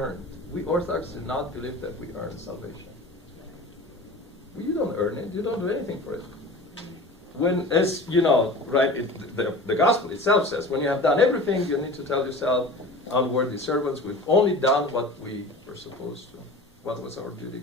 earned. We Orthodox do not believe that we earn salvation. You don't earn it. You don't do anything for it. When, as you know, right, the gospel itself says, when you have done everything, you need to tell yourself, unworthy servants, we've only done what we were supposed to, what was our duty.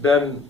Then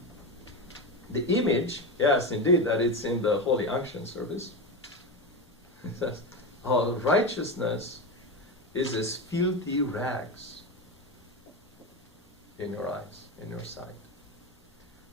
the image, yes, indeed, that it's in the Holy Unction service. It says, our righteousness is as filthy rags in your eyes, in your sight.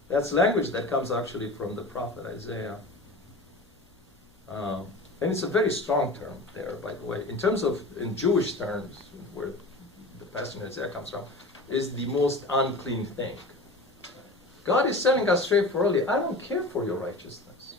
That's language that comes actually from the prophet Isaiah. And it's a very strong term there, by the way. In terms of, in Jewish terms, where the passage in Isaiah comes from, is the most unclean thing. God is telling us straightforwardly, I don't care for your righteousness.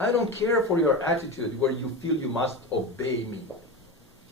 I don't care for your attitude where you feel you must obey me.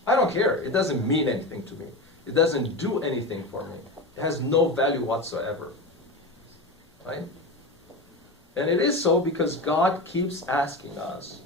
I don't care. It doesn't mean anything to me. It doesn't do anything for me. It has no value whatsoever. Right? And it is so because God keeps asking us,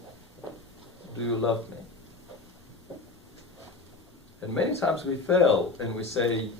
do you love me? And many times we fail and we say,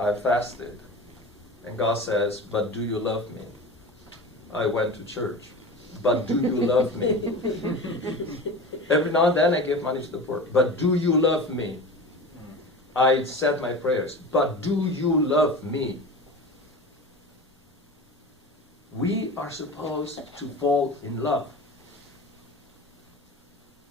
I fasted. And God says, but do you love me? I went to church. But do you love me? Every now and then I give money to the poor. But do you love me? I said my prayers. But do you love me? We are supposed to fall in love.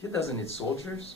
He doesn't need soldiers.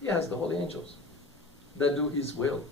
He has the holy angels that do his will.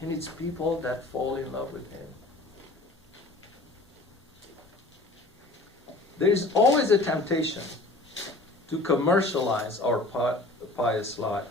He needs people that fall in love with him. There is always a temptation to commercialize our pious life,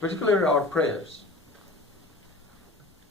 particularly our prayers.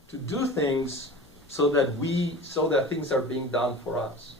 To do things so that things are being done for us.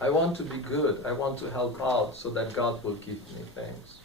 I want to be good. I want to help out so that God will give me things.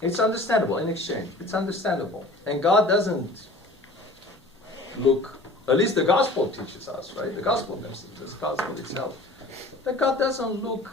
It's understandable in exchange. It's understandable. And God doesn't look, at least the gospel teaches us, right? The gospel itself. That God doesn't look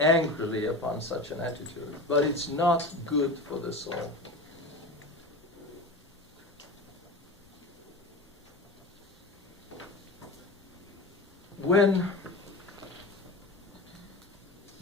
angrily upon such an attitude. But it's not good for the soul.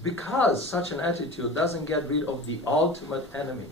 Because such an attitude doesn't get rid of the ultimate enemy.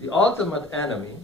The ultimate enemy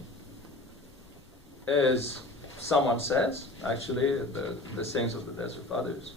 is, someone says, actually, the saints of the Desert Fathers,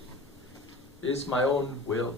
is my own will.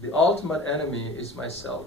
The ultimate enemy is myself.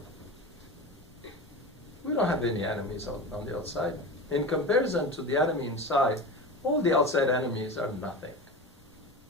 We don't have any enemies on the outside. In comparison to the enemy inside, all the outside enemies are nothing.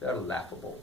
They're laughable.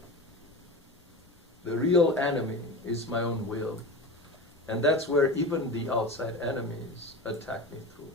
The real enemy is my own will. And that's where even the outside enemies attack me through.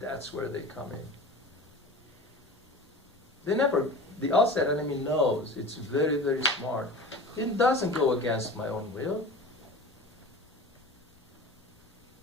That's where they come in. The outside enemy knows, it's very, very smart. It doesn't go against my own will.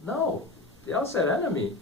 No, the outside enemy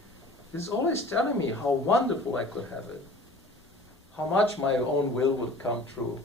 is always telling me how wonderful I could have it. How much my own will would come true.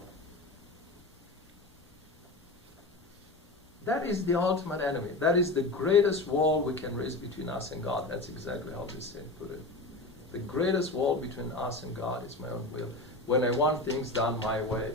That is the ultimate enemy. That is the greatest wall we can raise between us and God. That's exactly how this saint put it. The greatest wall between us and God is my own will. When I want things done my way,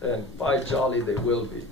then by jolly they will be.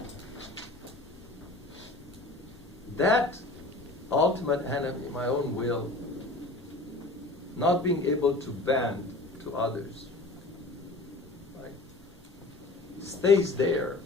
That ultimate enemy, my own will, not being able to bend to others, right, stays there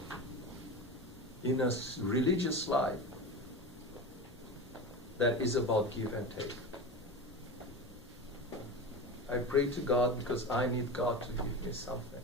in a religious life that is about give and take. I pray to God because I need God to give me something.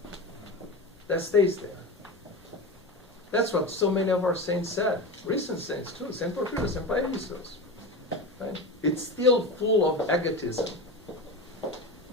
That stays there. That's what so many of our saints said. Recent saints too, Saint Porphyrios and Dionysius. Right? It's still full of egotism.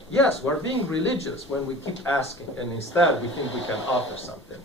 Yes, we're being religious when we keep asking, and instead we think we can offer something.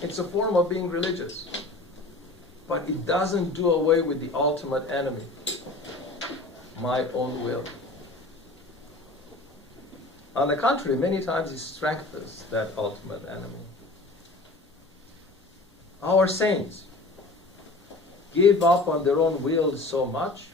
It's a form of being religious. But it doesn't do away with the ultimate enemy, my own will. On the contrary, many times it strengthens that ultimate enemy. Our saints gave up on their own will so much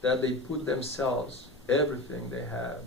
that they put themselves, everything they have,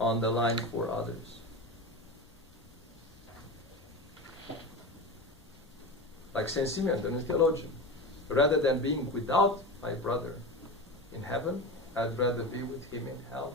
on the line for others. Like Saint Simeon, the theologian, rather than being without my brother in heaven, I'd rather be with him in hell.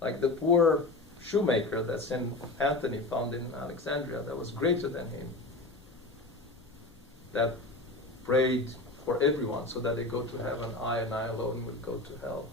Like the poor shoemaker that St. Anthony found in Alexandria that was greater than him, that prayed for everyone so that they go to heaven, I and I alone will go to hell.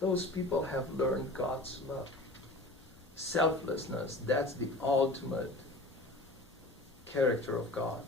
Those people have learned God's love. Selflessness, that's the ultimate character of God.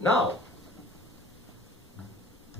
Now,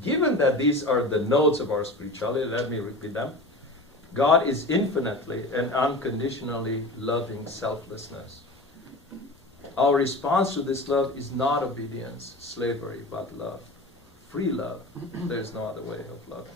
given that these are the notes of our spirituality, let me repeat them. God is infinitely and unconditionally loving selflessness. Our response to this love is not obedience, slavery, but love. Free love. There's no other way of loving.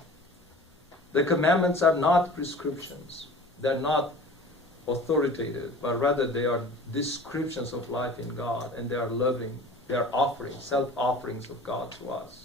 The commandments are not prescriptions. They're not authoritative, but rather they are descriptions of life in God, and they are loving. They are offerings, self-offerings of God to us.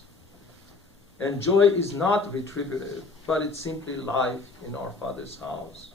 And joy is not retributive, but it's simply life in our Father's house.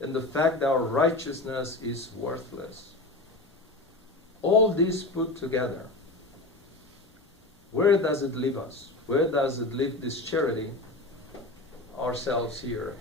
And the fact that our righteousness is worthless. All this put together, where does it leave us? Where does it leave this charity, ourselves here?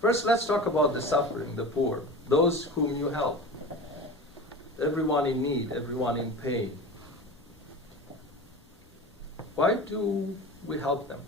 First, let's talk about the suffering, the poor, those whom you help. Everyone in need, everyone in pain. Why do we help them?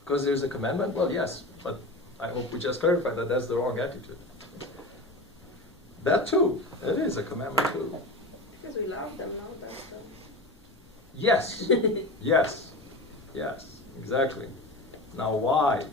Because there's a commandment? Well, yes, but I hope we just clarified that that's the wrong attitude. That too, it is a commandment too. Because we love them, no? That's Yes, yes, exactly. Now why?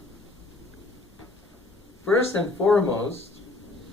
First and foremost,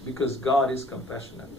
because God is compassionate.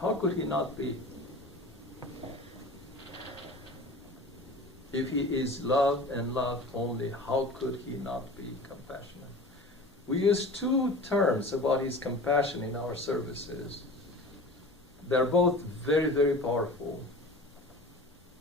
How could he not be? If he is love and love only, how could he not be compassionate? We use two terms about his compassion in our services. They're both very, very powerful.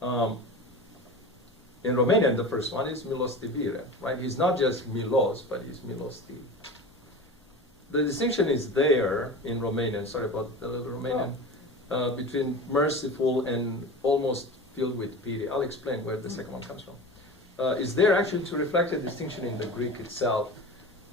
In Romanian, the first one is milostivire, right? He's not just milos, but he's milostiv. The distinction is there in Romanian, sorry about the little Romanian, between merciful and almost filled with pity. I'll explain where the second one comes from. Is there actually to reflect a distinction in the Greek itself.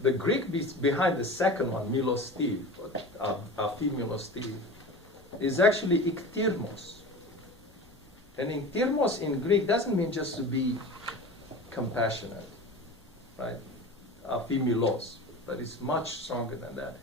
The Greek behind the second one, milostiv, afi milostiv, is actually iktirmos. And iktirmos in Greek doesn't mean just to be compassionate, right? Afi milos, but it's much stronger than that.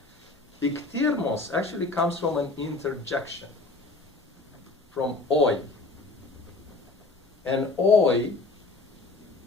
Iktirmos actually comes from an interjection, from oi. And oi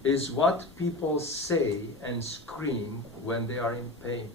is what people say and scream when they are in pain.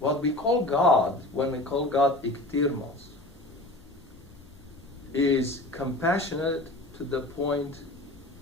What we call God, when we call God iktirmos, is compassionate to the point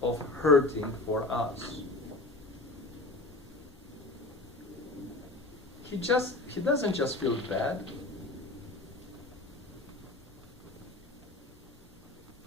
of hurting for us. He doesn't just feel bad,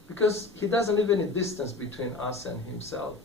because he doesn't leave any distance between us and himself.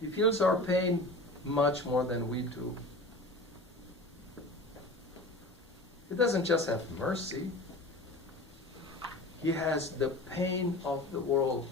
He feels our pain much more than we do. He doesn't just have mercy. He has the pain of the world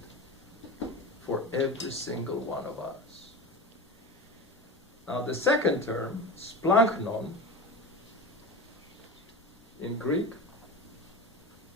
for every single one of us. Now the second term, splanknon, in Greek,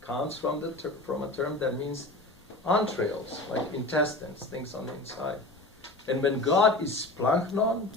comes from a term that means entrails, like intestines, things on the inside. And when God is splanknon,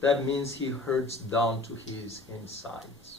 that means he hurts down to his insides.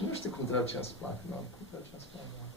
Nu știu cum traducem splanknon. Cum traducem splanknon?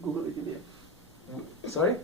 Google it. Sorry?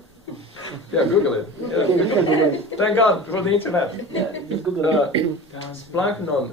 Yeah, Google it. Yeah. You can Google it. Thank God for the internet. Yeah, just Google it. Splanknon.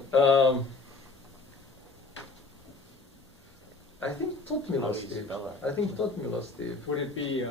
I think tot milostiv. I think tot milostiv. Would it be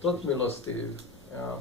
Tot milostiv. Yeah.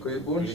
Koji je bun și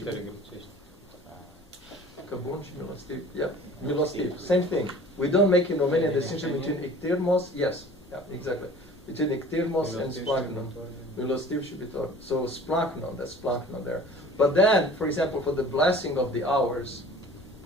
că bun și milostiv. Yeah, milostiv. Same thing. We don't make in Romania distinction between iktirmos. Yes, yeah, exactly. Between iktirmos and splanknon. Milostiv și viitor. So splanknon, that's splanknon there. But then, for example, for the blessing of the hours,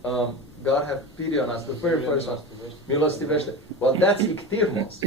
God have pity on us. The very first one, milostivește. Well, that's iktirmos.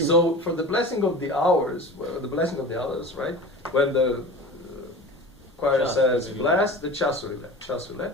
So for the blessing of the hours, right? When the choir says, bless the ceasurile,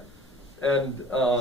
and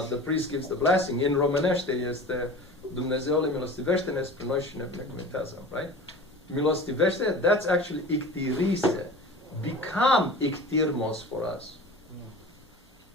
the priest gives the blessing. In românește este Dumnezeule milostivește-ne spre noi și ne binecuvintează, right? Milostivește, that's actually iktirise. Become iktirmos for us,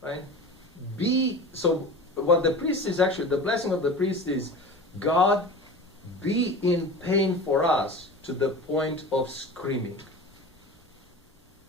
right? So what the priest is actually, the blessing of the priest is, God, be in pain for us to the point of screaming.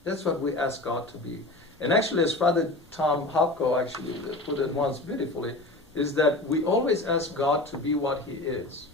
That's what we ask God to be. And actually, as Father Tom Hopko actually put it once beautifully, is that we always ask God to be what He is.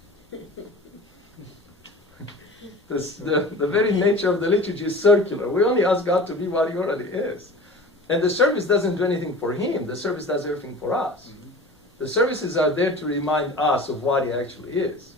The very nature of the liturgy is circular. We only ask God to be what He already is. And the service doesn't do anything for Him. The service does everything for us. Mm-hmm. The services are there to remind us of what He actually is.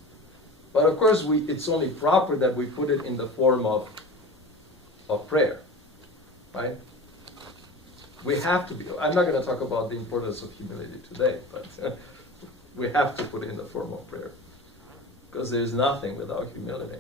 But of course, it's only proper that we put it in the form of prayer. Right? We have to be. I'm not going to talk about the importance of humility today, but we have to put it in the form of prayer. Because there's nothing without humility.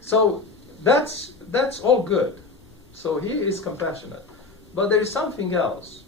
So that's all good. So He is compassionate. But there is something else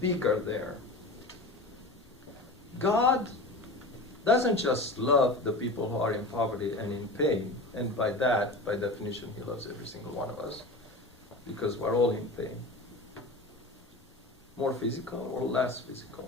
bigger there. God doesn't just love the people who are in poverty and in pain, and by that, by definition, He loves every single one of us, because we're all in pain. More physical or less physical.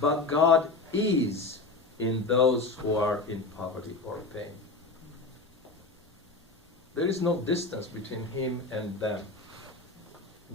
But God is in those who are in poverty or pain. There is no distance between Him and them.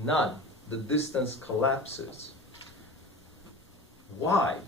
None. The distance collapses. Why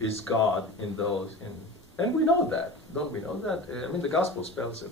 is God in those and we know that, don't we know that? I mean, the gospel spells it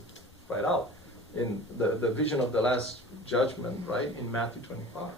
right out in the vision of the last judgment, right, in Matthew 25.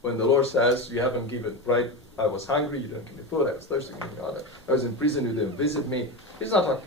When the Lord says, you haven't given, right, I was hungry, you didn't give me food, I was thirsty, you didn't give me water, I was in prison, you didn't visit me.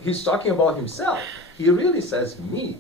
He's talking about Himself. He really says me.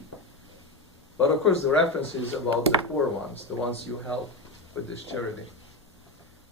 But of course the reference is about the poor ones, the ones you help with this charity.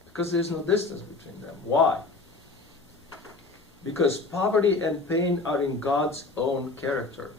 Because there's no distance between them. Why? Because poverty and pain are in God's own character.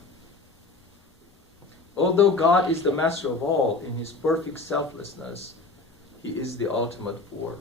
Although God is the master of all in His perfect selflessness, He is the ultimate poor.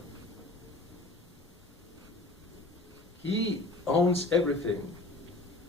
He owns everything,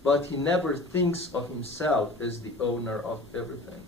but He never thinks of Himself as the owner of everything.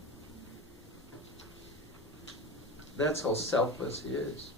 That's how selfless He is.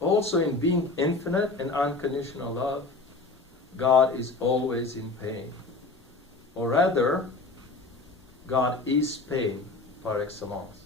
Also, in being infinite and unconditional love, God is always in pain. Or rather, God is pain par excellence.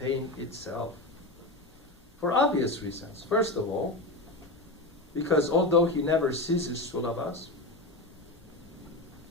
Pain itself. For obvious reasons. First of all, because although He never ceases to love us,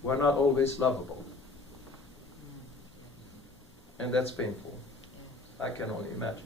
we're not always lovable. And that's painful. I can only imagine.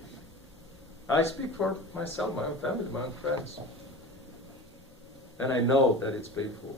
I speak for myself, my own family, my own friends. And I know that it's painful.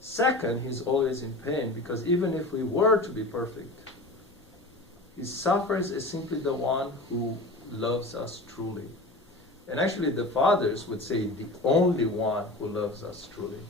Second, He's always in pain because even if we were to be perfect, He suffers as simply the one who loves us truly. And actually the fathers would say the only one who loves us truly.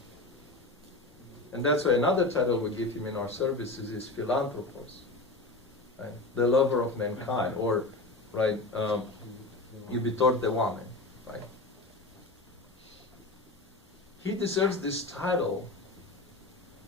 And that's why another title we give Him in our services is Philanthropos, right? The lover of mankind, or right, iubitor de oameni, right? He deserves this title.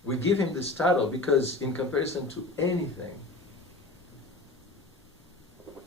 We give Him this title because in comparison to anything,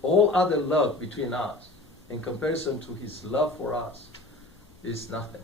all other love between us, in comparison to His love for us, is nothing.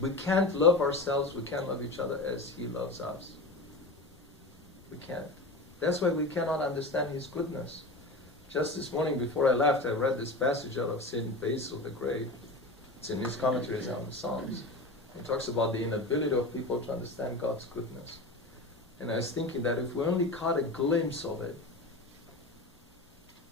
We can't love ourselves, we can't love each other as He loves us. We can't. That's why we cannot understand His goodness. Just this morning before I left, I read this passage out of St. Basil the Great. It's in his commentaries on the Psalms. He talks about the inability of people to understand God's goodness. And I was thinking that if we only caught a glimpse of it,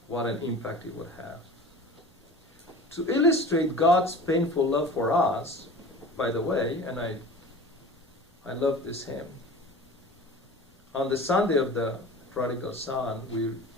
what an impact it would have. To illustrate God's painful love for us, by the way, and I love this hymn. On the Sunday of the Prodigal Son,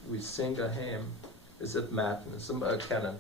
we sing a hymn. It's at Matin, it's a canon,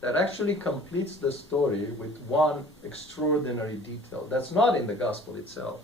that actually completes the story with one extraordinary detail that's not in the Gospel itself.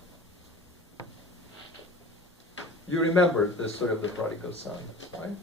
You remember the story of the Prodigal Son, right?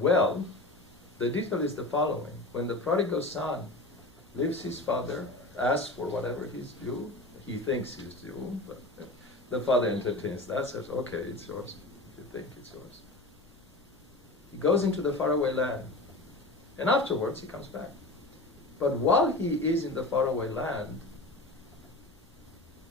Well, the detail is the following. When the Prodigal Son leaves his father, asks for whatever he's due, he thinks he's due, but the father entertains that, says, okay, it's yours. You think it's yours. He goes into the faraway land, and afterwards he comes back. But while he is in the faraway land,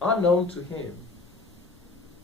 unknown to him,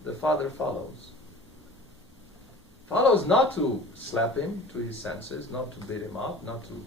the father follows. Follows not to slap him to his senses, not to beat him up, not to,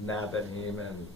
nab at him and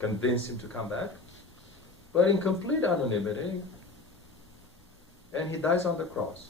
convince him to come back, but in complete anonymity, and he dies on the cross.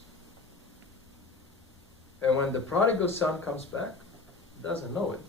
And when the prodigal son comes back, he doesn't know it,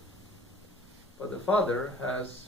but the father has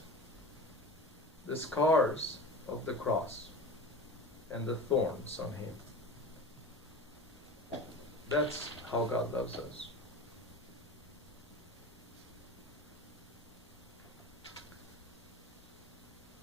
the scars of the cross and the thorns on him. That's how God loves us.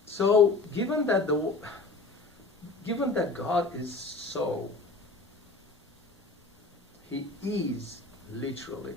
So, given that God is so, He is literally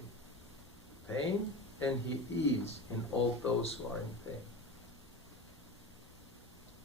pain, and He is in all those who are in pain.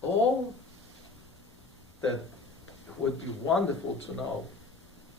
All that would be wonderful to know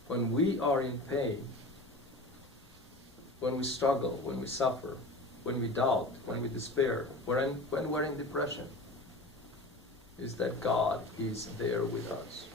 when we are in pain, when we struggle, when we suffer, when we doubt, when we despair, when we're in depression, is that God is there with us.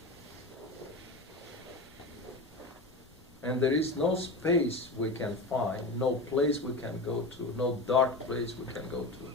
And there is no space we can find, no place we can go to, no dark place we can go to,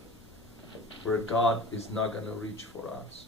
where God is not going to reach for us.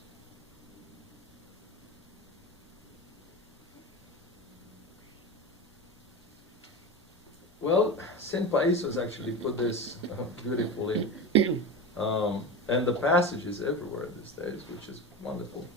Well, St. Paisios actually put this beautifully, and the passage is everywhere these days, which is wonderful.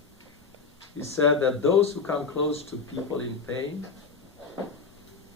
He said that those who come close to people in pain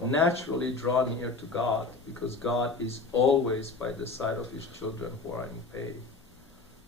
naturally draw near to God, because God is always by the side of His children who are in pain.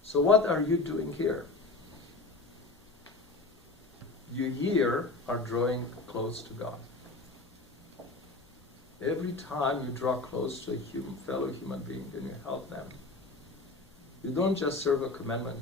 So what are you doing here? You here are drawing close to God. Every time you draw close to a fellow human being, then you help them. You don't just serve a commandment.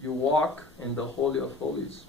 You walk in the Holy of Holies.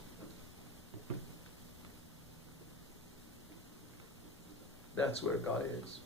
That's where God is,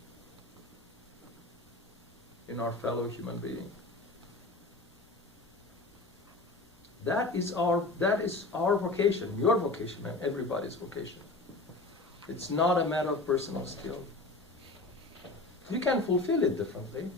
in our fellow human being. That is our vocation, your vocation, and everybody's vocation. It's not a matter of personal skill. You can fulfill it differently.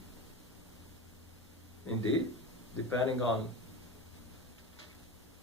Indeed, depending on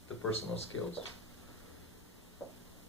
the personal skills.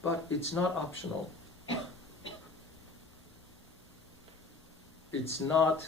But it's not optional. It's not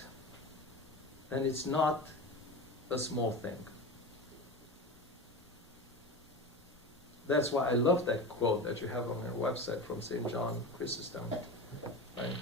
a small thing. That's why I love that quote that you have on your website from St. John Chrysostom. Right?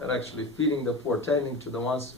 That actually feeding the poor, tending to the ones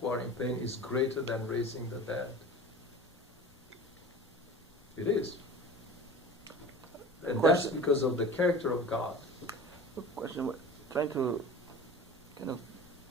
who are in pain is greater than raising the dead. It is. And that's because of the character of God. Question, trying to kind of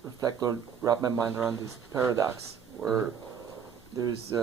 reflect or wrap my mind around this paradox where there's,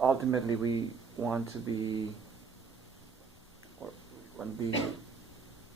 ultimately we want to be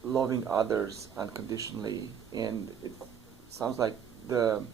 loving others unconditionally, and it sounds like the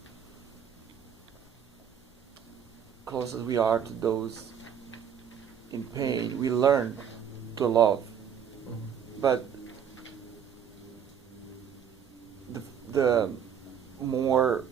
closer we are to those in pain, we learn to love. But the more,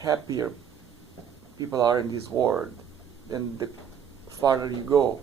happier people are in this world, then the farther you go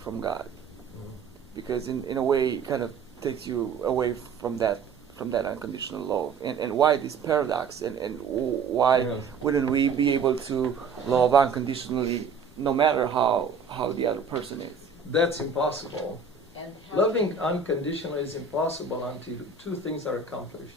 from God, because in a way it kind of takes you away from that unconditional love. And why this paradox, and why wouldn't we be able to love unconditionally no matter how the other person is? That's impossible. Loving unconditionally is impossible until two things are accomplished.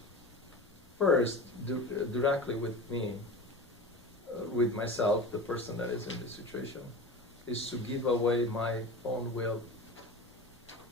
First, directly with me, with myself, the person that is in this situation, is to give away my own will.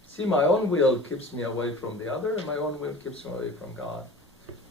See, my own will keeps me away from the other, and my own will keeps me away from God.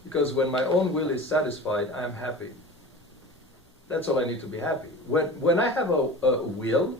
Because when my own will is satisfied, I am happy. That's all I need to be happy. When I have a will,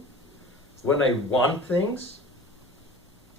when I want things,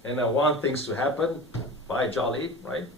and I want things to happen, by jolly, right?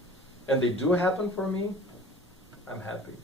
And they do happen for me, I'm happy.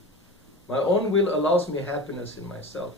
My own will allows me happiness in myself.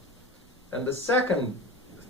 And the second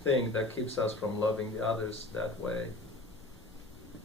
thing that keeps us from loving the others that way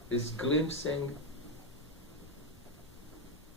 is glimpsing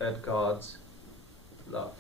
at God's love.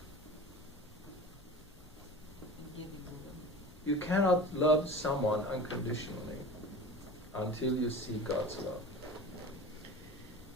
You cannot love someone unconditionally until you see God's love.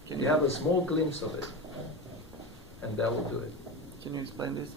You have a small glimpse of it, and that will do it. Can you explain this?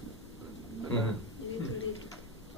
Mm-hmm. You need to leave.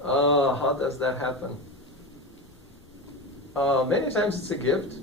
How does that happen? Many times it's a gift.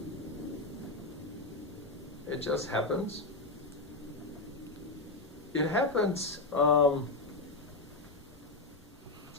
It just happens. It happens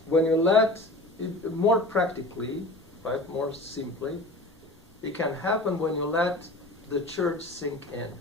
when you let it, more practically, right, more simply, it can happen when you let the church sink in.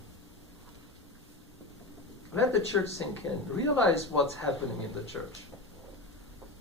Let the church sink in. Realize what's happening in the church.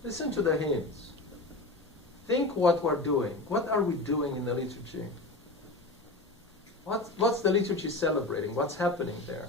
Listen to the hymns. Think what we're doing. What are we doing in the liturgy? What's the liturgy celebrating? What's happening there?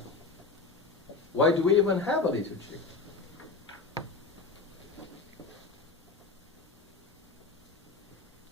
Why do we even have a liturgy?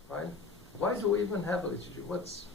Right? Why do we even have a liturgy? What's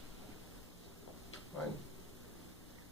right?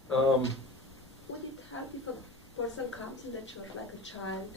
Would it help if a person comes in the church like a child,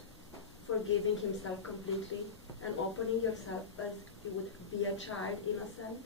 forgiving himself completely and opening yourself as you would be a child, innocent?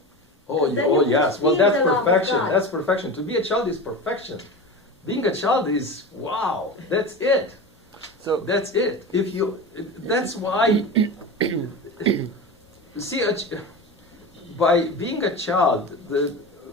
Oh yes. Well, that's feel the love of perfection. God. That's perfection. To be a child is perfection. Being a child is wow. That's it. So That's it. That's why. See, by being a child,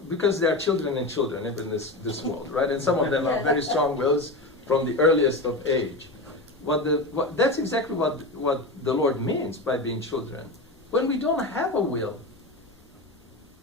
because there are children and children in this world, right? And some of them have very strong wills from the earliest of age. That's exactly what the Lord means by being children. When we don't have a will,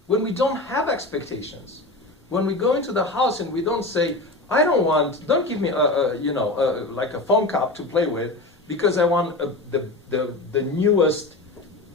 when we don't have expectations, when we go into the house and we don't say, don't give me like a phone cup to play with because I want the newest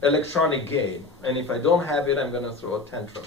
electronic game, and if I don't have it, I'm going to throw a tantrum.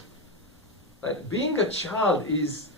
Right? Being a child is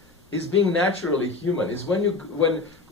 being naturally human. Is when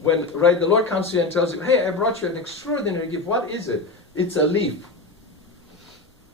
right, the Lord comes to you and tells you, "Hey, I brought you an extraordinary gift. What is it? It's a leaf."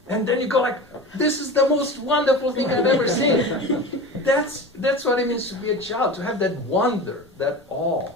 And then you go like, "This is the most wonderful thing I've ever seen." That's what it means to be a child, to have that wonder, that awe,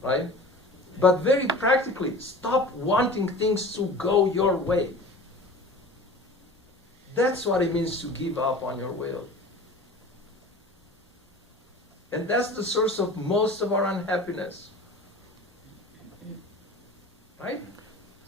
right? But very practically, stop wanting things to go your way. That's what it means to give up on your will. And that's the source of most of our unhappiness. Right?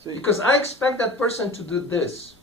Because I expect that person to do this.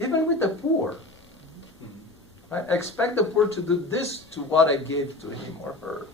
Even with the poor. Right? I expect the poor to do this to what I gave to him or her.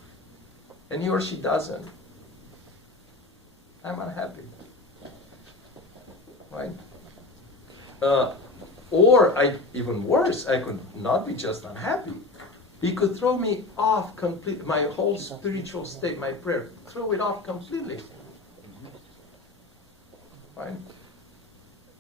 And he or she doesn't. I'm unhappy. Right? Or even worse, I could not be just unhappy. He could throw me off completely, my whole spiritual state, my prayer, throw it off completely. Right?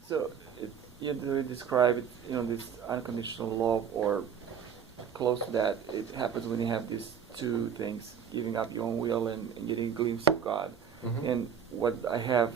So you describe it, this unconditional love or close to that, it happens when you have these two things, giving up your own will and getting a glimpse of God. Mhm. And what I have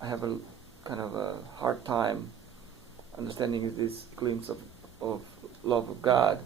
I have a kind of a hard time understanding is this glimpse of love of God.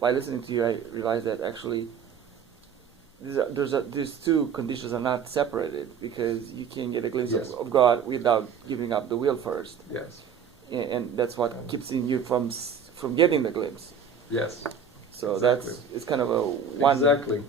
By listening to you, I realized that actually these two conditions are not separated, because you can get a glimpse Yes. of God without giving up the will first, Yes. and that's what keeps you from getting the glimpse. Yes. So Exactly. it's kind of a one. Exactly.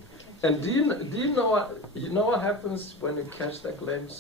And do you know what happens when you catch that glimpse?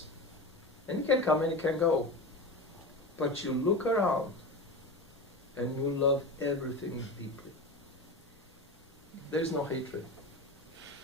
And you can come and you can go, but you look around and you love everything deeply. There's no hatred.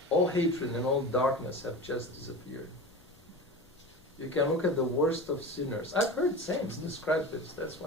All hatred and all darkness have just disappeared. You can look at the worst of sinners. I've heard saints describe this. That's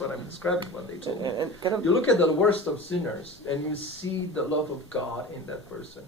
what I'm describing when they told me. And kind of You look at the worst of sinners and you see the love of God in that person.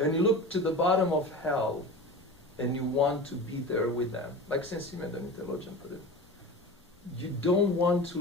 And you look to the bottom of hell and you want to be there with them. Like Saint Simeon, the theologian, put it. You don't want to...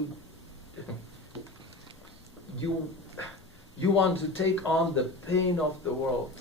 You want to take on the pain of the world.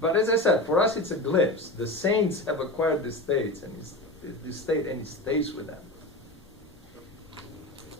But as I said, for us it's a glimpse. The saints have acquired this state, and he stays with them.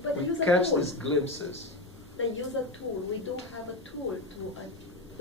But We use a catch tool. these glimpses. They use a tool. We do have a tool to.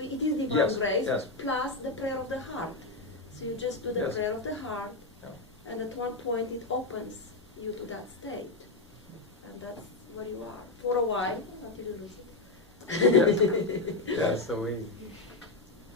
It is divine Yes, grace yes. plus the prayer of the heart. So you just do the Yes. prayer of the heart, Yeah. and at one point it opens you to that state, and that's where you are for a while until you lose it. Yes. so easy.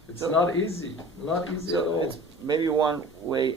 It's not easy. Not easy at So all. it's maybe one way,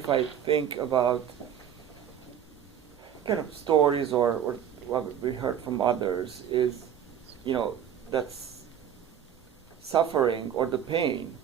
if I think about kind of stories or what we heard from others is, that's suffering or the pain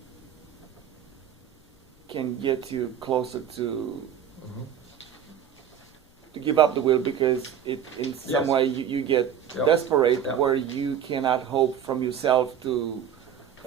can get you closer to Mhm. give up the will, because in some Yes. way you get Yeah. desperate Yeah. where you cannot hope from yourself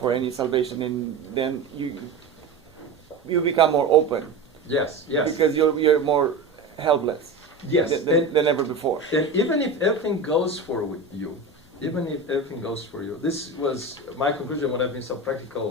for any salvation, and then you become more open Yes, yes. because you're more helpless Yes. than ever before. And even if everything goes for you, this was my conclusion when I've been some practical,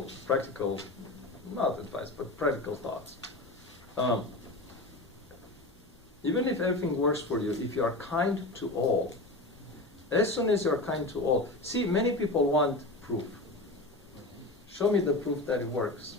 not advice, but practical thoughts. Even if everything works for you, if you are kind to all, as soon as you're kind to all, see, many people want proof. Show me the proof that it works.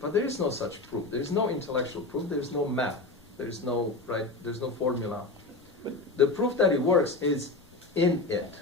But there is no such proof. There is no intellectual proof. There is no math. There is no formula. But the proof that it works is in it.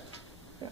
Yeah.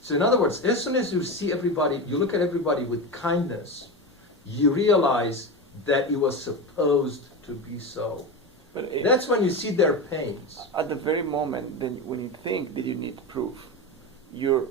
So in other words, as soon as you see everybody, you look at everybody with kindness, you realize that it was supposed to be so. But That's when you see their pains. at the very moment then when you think that you need proof, your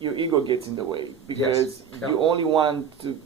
ego gets in the way, because Yeah. you only want to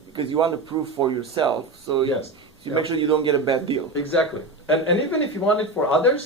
prove for yourself. So Yes. you Yeah. make sure you don't get a bad deal. Exactly. And even if you want it for others,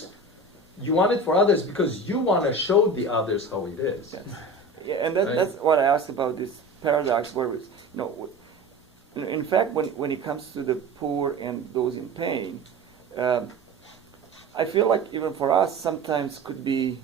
you want it for others because you want to show the others how it is. Yes. Yeah, and Right. that's what I asked about this paradox, where it's, in fact, when it comes to the poor and those in pain, I feel like even for us sometimes could be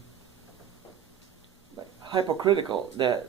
like hypocritical that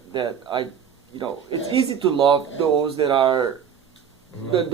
it's easy to love those that are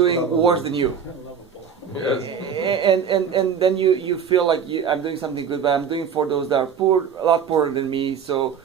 doing worse than you. Yes. And then you feel like I'm doing something good, but I'm doing for those that are poor, a lot poorer than me. So,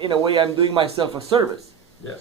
in a way, I'm doing myself a service. Yes.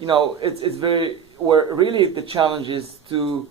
It's very where really the challenge is to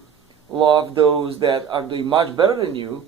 love those that are doing much better than you,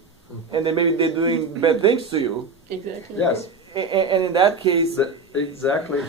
and then maybe they're doing bad things to you. Exactly. Yes. And in that case, Exactly.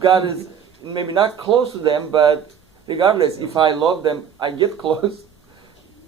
God is maybe not close to them, but regardless, if I love them, I get close.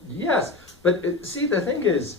Yes. But see, the thing is,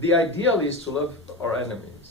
the ideal is to love our enemies.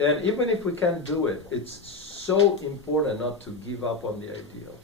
And even if we can't do it, it's so important not to give up on the ideal.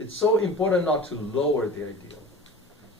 It's so important not to lower the ideal.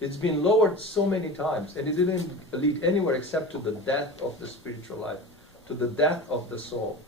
It's been lowered so many times, and it didn't lead anywhere except to the death of the spiritual life, to the death of the soul.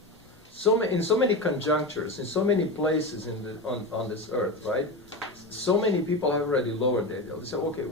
In so many conjunctures, in so many places on this earth, right? so many people have already lowered the ideal. They say, okay,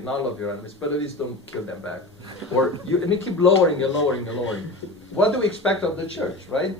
now love your enemies, but at least don't kill them back. And you keep lowering and lowering and lowering. What do we expect of the church, right?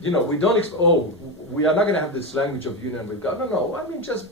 We don't expect, we are not going to have this language of union with God. No, I mean, just,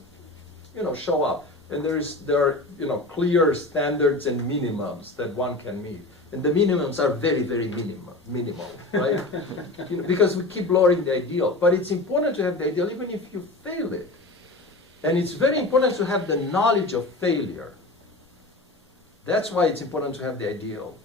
show up. And there are, clear standards and minimums that one can meet. And the minimums are very, very minimal, right? Because we keep lowering the ideal. But it's important to have the ideal even if you fail it. And it's very important to have the knowledge of failure. That's why it's important to have the ideal.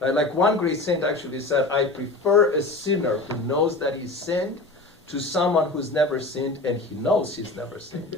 Right? Like one great saint actually said, I prefer a sinner who knows that he sinned to someone who's never sinned and he knows he's never sinned.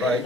Right?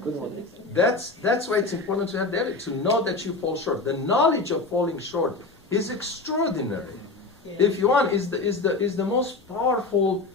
Good one. That's why it's important to have that, to know that you fall short. The knowledge of falling short is extraordinary. Yeah. If you want, is the most powerful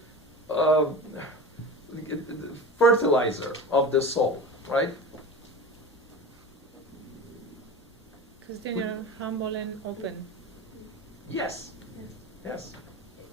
fertilizer of the soul, right? Because then you're humble and open. Yes. Yes.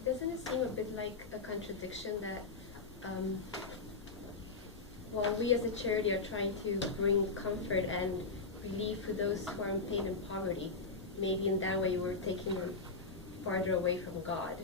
Doesn't it seem a bit like a contradiction that, we as a charity are trying to bring comfort and relief to those who are in pain and poverty? Maybe in that way we're taking them farther away from God.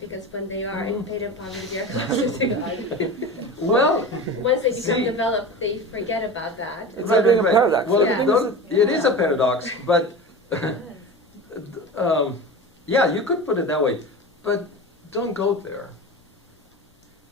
Because when they are in pain and poverty, they are closer to God. Well, once they become developed, they forget about that. It's a paradox. Well, Yeah. it is a paradox, but yeah, you could put it that way. But don't go there.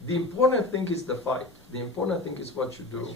The important thing is the fight. The important thing is what you do.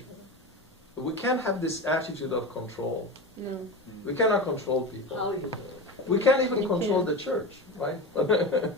We can't have this attitude of control. No. We cannot control people. How you do it? We can't even control the church, right? They're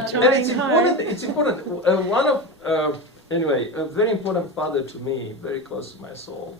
And trying hard. it's important. Anyway, a very important father to me, very close to my soul,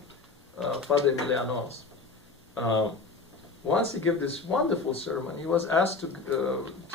Father Emilianos. Once he gave this wonderful sermon. He was asked to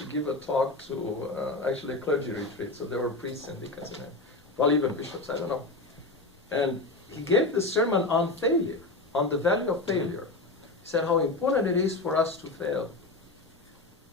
give a talk to actually a clergy retreat. So there were priests and deacons and probably even bishops, I don't know. And he gave the sermon on failure, on the value of failure. He said how important it is for us to fail.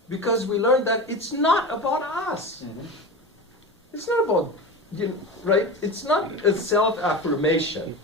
Because we learned that it's not about us. Mm-hmm. It's not about, right? It's not a self-affirmation.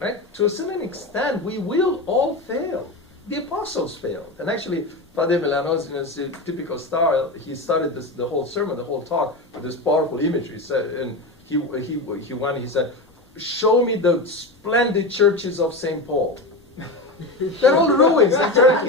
Right? To a certain extent, we will all fail. The apostles failed. And actually, Father Milanos, in his typical style, he started the whole sermon, the whole talk, with this powerful imagery. And he said, show me the splendid churches of St. Paul. They're all ruins in Turkey.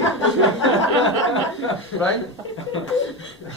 Right?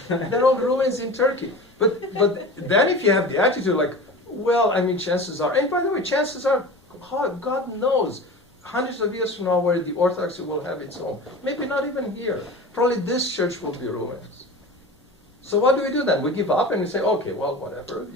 They're all ruins in Turkey. But then if you have the attitude like, well, I mean, chances are, and by the way, chances are, God knows, hundreds of years from now where the Orthodoxy will have its home. Maybe not even here. Probably this church will be ruins. So what do we do then? We give up and we say, okay, well, whatever,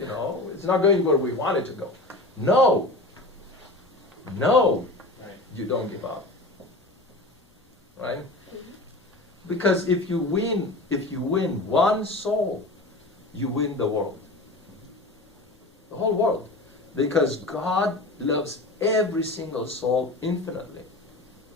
it's not going where we want it to go. No, you don't give up. Right? Because if you win one soul, you win the world. The whole world. Because God loves every single soul infinitely.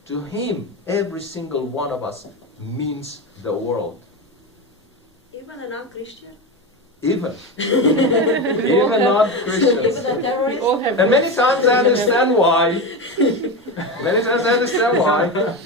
To Him, every single one of us means the world. Even a non-Christian? Even non-Christians. Even a terrorist? And many times I understand why.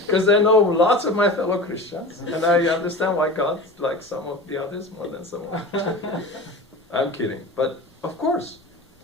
Because I know lots of my fellow Christians, and I understand why God likes some of the others more than some of them. I'm kidding. But, of course,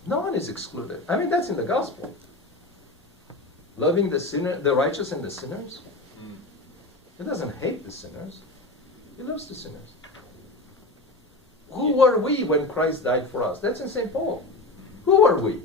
no one is excluded. I mean, that's in the gospel. Loving the righteous and the sinners. He doesn't hate the sinners. He loves the sinners. Who were we when Christ died for us? That's in St. Paul. Who were we?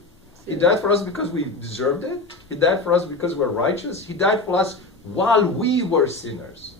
He died for us because we deserved it. He died for us because we're righteous. He died for us while we were sinners.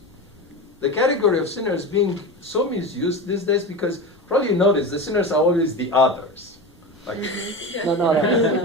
The category of sinners being so misused these days because probably you notice the sinners are always the others. Like, No.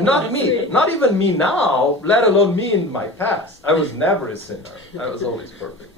not me. Not even me now, let alone me in my past. I was never a sinner. I was always perfect.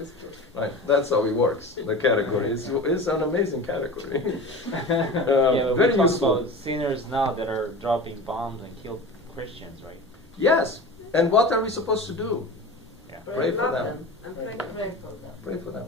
Right? That's how it works. The category is an amazing category. Very we talk useful. about sinners now that are dropping bombs and kill Christians, right? Yes. And what are we supposed to do? Yeah. Pray for them. And pray for them. Pray for them.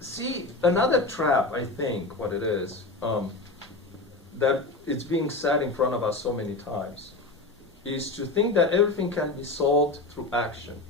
See, another trap, I think, what it is, that it's being set in front of us so many times, is to think that everything can be solved through action.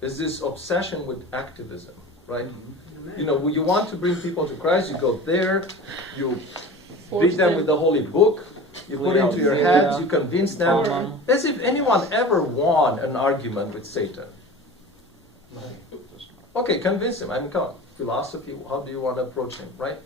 There's this obsession with activism, right? You know, when you want to bring people to Christ, you go there, you beat them with the holy book, you put it into your heads, you convince them, as if anyone ever won an argument with Satan. Okay, convince him. I mean, come on, philosophy, how do you want to approach him, right?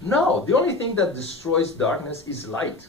No, the only thing that destroys darkness is light.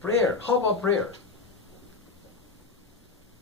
Prayer. How about prayer?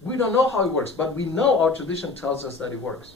We don't know how it works, but we know our tradition tells us that it works.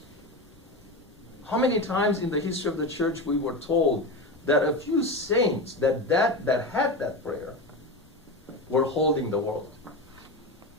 How many times in the history of the church we were told that a few saints that had that prayer were holding the world,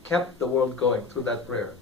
kept the world going through that prayer.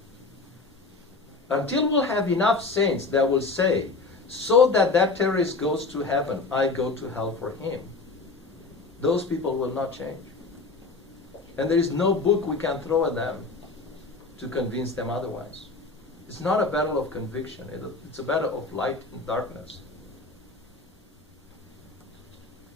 Until we'll have enough saints that will say, so that that terrorist goes to heaven, I go to hell for him, those people will not change. And there is no book we can throw at them to convince them otherwise. It's not a battle of conviction. It's a battle of light and darkness.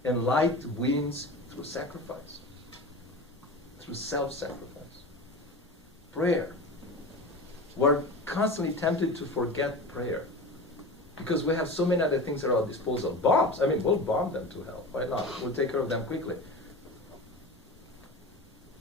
And light wins through sacrifice, through self-sacrifice. Prayer. We're constantly tempted to forget prayer because we have so many other things at our disposal. Bombs. I mean, we'll bomb them to hell. Why not? We'll take care of them quickly.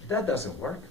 That doesn't work.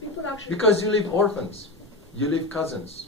People actually Because you leave orphans, you leave cousins,